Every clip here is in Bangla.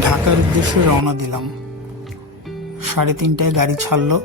ঢাকার উদ্দেশ্যে রওনা দিলাম। 3:30টায় গাড়ি ছাড়লো।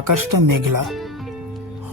আকাশটা মেঘলা,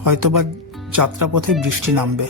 হয়তোবা যাত্রাপথে বৃষ্টি নামবে।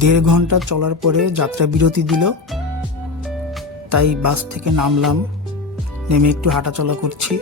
1.5 ঘন্টা চলার পরে যাত্রা বিরতি দিল, তাই বাস থেকে নামলাম। নেমে একটু হাঁটাচলা করছি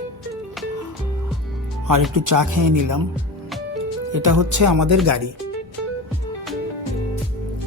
আর একটু চা খেয়ে নিলাম। এটা হচ্ছে আমাদের গাড়ি।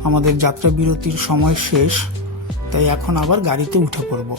আমাদের যাত্রা বিরতির সময় শেষ, তাই এখন আবার গাড়িতে উঠে পড়ব।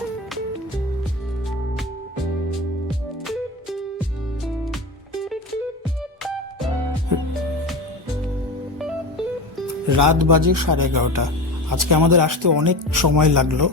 রাত বাজে 11:30। আজকে আমাদের আসতে অনেক সময় লাগলো,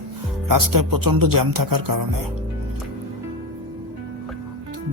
রাস্তায় প্রচন্ড জ্যাম থাকার কারণে।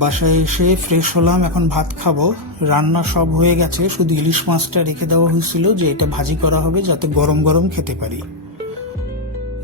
বাসায় এসে ফ্রেশ হলাম, এখন ভাত খাবো। রান্না সব হয়ে গেছে, শুধু ইলিশ মাছটা রেখে দেওয়া হয়েছিল যে এটা ভাজি করা হবে যাতে গরম গরম খেতে পারি।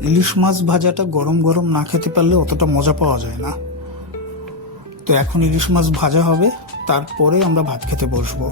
ইলিশ মাছ ভাজাটা গরম গরম না খেতে পারলে অতটা মজা পাওয়া যায় না। তো এখন ইলিশ মাছ ভাজা হবে, তারপরে আমরা ভাত খেতে বসবো।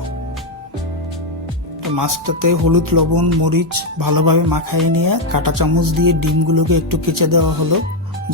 মাছটাতে হলুদ, লবণ, মরিচ ভালোভাবে মাখাই নিয়ে কাঁটা চামচ দিয়ে ডিমগুলোকে একটু কেচে দেওয়া হলো,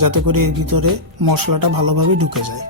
যাতে করে এর ভিতরে মশলাটা ভালোভাবে ঢুকে যায়।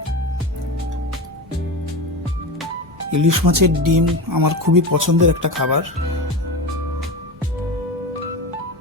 ইলিশ মাছের ডিম আমার খুবই পছন্দের একটা খাবার।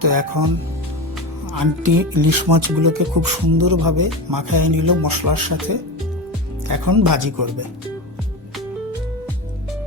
তো এখন আন্টি ইলিশ মাছগুলোকে খুব সুন্দরভাবে মাখায় নিল মশলার সাথে। এখন ভাজি করবে।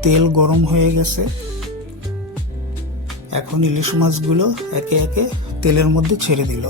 তেল গরম হয়ে গেছে, এখন ইলিশ মাছগুলো একে একে তেলের মধ্যে ছেড়ে দিল।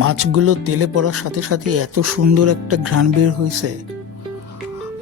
মাছগুলো তেলে পড়ার সাথে সাথে এত সুন্দর একটা ঘ্রাণ বের হয়েছে।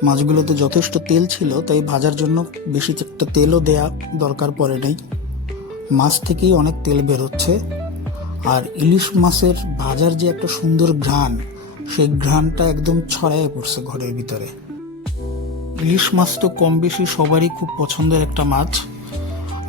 মাছগুলোতে যথেষ্ট তেল ছিল, তাই ভাজার জন্য বেশি একটা তেলও দেয়া দরকার পড়ে নাই। মাছ থেকেই অনেক তেল বেরোচ্ছে। আর ইলিশ মাছের ভাজার যে একটা সুন্দর ঘ্রাণ, সেই ঘ্রাণটা একদম ছড়ায় পড়ছে ঘরের ভিতরে। ইলিশ মাছ তো কম বেশি সবারই খুব পছন্দের একটা মাছ,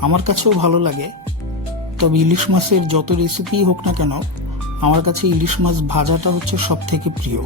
আমার কাছেও ভালো লাগে। তবে ইলিশ মাছের যত রেসিপি হোক না কেন, আমার কাছে ইলিশ মাছ ভাজাটা হচ্ছে সব থেকে প্রিয়।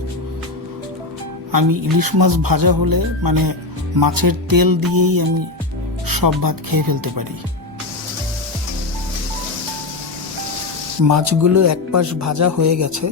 আমি ইলিশ মাছ ভাজা হলে মানে মাছের তেল দিয়েই আমি সব ভাত খেয়ে ফেলতে পারি। মাছগুলো এক পাশ ভাজা হয়ে গেছে,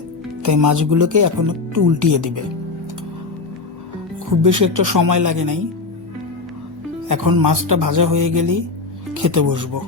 তাই মাছগুলোকে এখন একটু উল্টিয়ে দিবে। খুব বেশি একটা সময় লাগে নাই। এখন মাছটা ভাজা হয়ে গেলেই খেতে বসবো।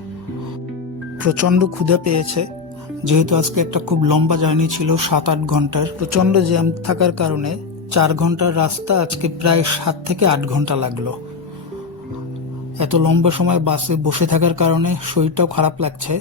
প্রচন্ড ক্ষুধা পেয়েছে, যেহেতু আজকে একটা খুব লম্বা জার্নি ছিল, 7-8 ঘন্টার। প্রচন্ড জ্যাম থাকার কারণে 4 ঘন্টার রাস্তা আজকে প্রায় 7 থেকে 8 ঘন্টা লাগলো। এত লম্বা সময় বাসে বসে থাকার কারণে শরীরটাও খারাপ লাগছে,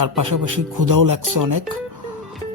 আর পাশাপাশি ক্ষুধাও লাগছে অনেক,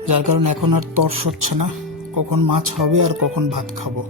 যার কারণে এখন আর তর্স হচ্ছে না কখন মাছ হবে আর কখন ভাত খাবো।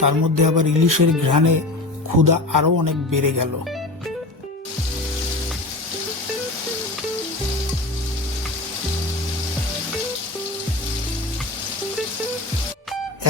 তার মধ্যে আবার ইলিশের ঘ্রাণে ক্ষুধা আরো অনেক বেড়ে গেল।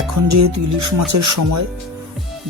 এখন যেহেতু ইলিশ মাছের সময়,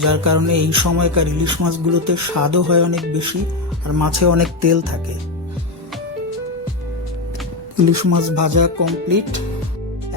যার কারণে এই সময়কার ইলিশ মাছগুলোতে স্বাদও হয় অনেক বেশি, আর মাছে অনেক তেল থাকে। ইলিশ মাছ ভাজা কমপ্লিট।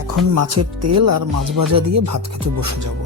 এখন মাছের তেল আর মাছ ভাজা দিয়ে ভাত খেতে বসে যাব।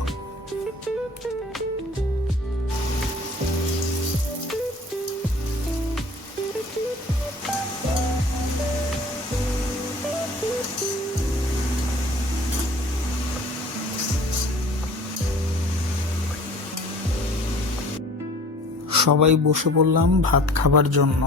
সবাই বসে পড়লাম ভাত খাবার জন্য।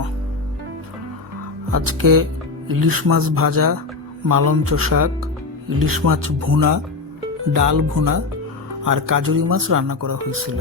আজকে ইলিশ মাছ ভাজা, মালঞ্চ শাক, ইলিশ মাছ ভুনা, ডাল ভুনা আর কাজুরি মাছ রান্না করা হয়েছিল।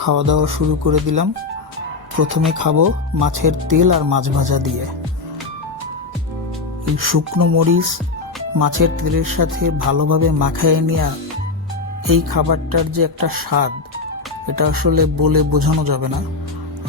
খাওয়া দাওয়া শুরু করে দিলাম। প্রথমে খাবো মাছের তেল আর মাছ ভাজা দিয়ে। এই শুকনো মরিচ মাছের তেলের সাথে ভালোভাবে মাখায় নেওয়া এই খাবারটার যে একটা স্বাদ, এটা আসলে বলে বোঝানো যাবে না।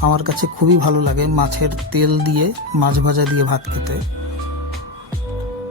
আমার কাছে খুবই ভালো লাগে মাছের তেল দিয়ে মাছ ভাজা দিয়ে ভাত খেতে।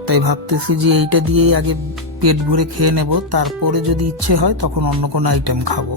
তাই ভাবতেছি যে এইটা দিয়েই আগে পেট ভরে খেয়ে নেব, তারপরে যদি ইচ্ছে হয় তখন অন্য কোনো আইটেম খাবো।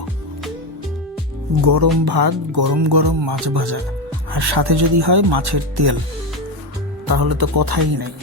গরম ভাত, গরম গরম মাছ ভাজা, আর সাথে যদি হয় মাছের তেল, তাহলে তো কথাই নেই।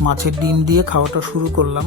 মাছের ডিম দিয়ে খাওয়াটা শুরু করলাম।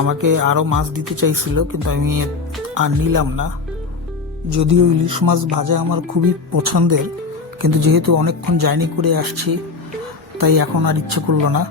আমাকে আরও মাছ দিতে চাইছিল, কিন্তু আমি আর নিলাম না। যদিও ইলিশ মাছ ভাজা আমার খুবই পছন্দের, কিন্তু যেহেতু অনেকক্ষণ জার্নি করে আসছি, তাই এখন আর ইচ্ছে করলো না।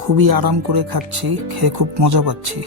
খুবই আরাম করে খাচ্ছি, খেয়ে খুব মজা পাচ্ছি।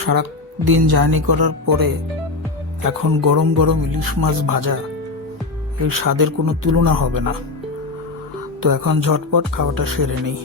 সারা দিন জার্নি করার পরে এখন গরম গরম ইলিশ মাছ ভাজা, এই স্বাদের কোনো তুলনা হবে না। তো এখন ঝটপট খাওয়াটা সেরে নেই।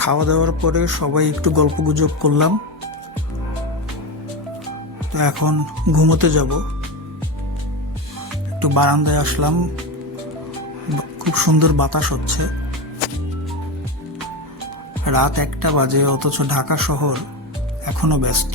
খাওয়া দাওয়ার পরে সবাই একটু গল্পগুজব করলাম। তো এখন ঘুমোতে যাব। একটু বারান্দায় আসলাম, খুব সুন্দর বাতাস হচ্ছে। রাত 1টা বাজে, অথচ ঢাকা শহর এখনো ব্যস্ত।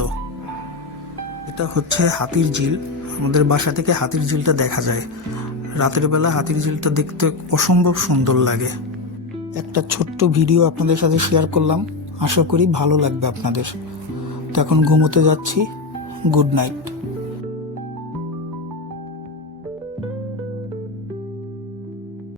এটা হচ্ছে হাতির ঝিল। আমাদের বাসা থেকে হাতির ঝিলটা দেখা যায়। রাতের বেলা হাতির ঝিলটা দেখতে অসম্ভব সুন্দর লাগে। একটা ছোট্ট ভিডিও আপনাদের সাথে শেয়ার করলাম, আশা করি ভালো লাগবে আপনাদের। তো এখন ঘুমোতে যাচ্ছি। Good night.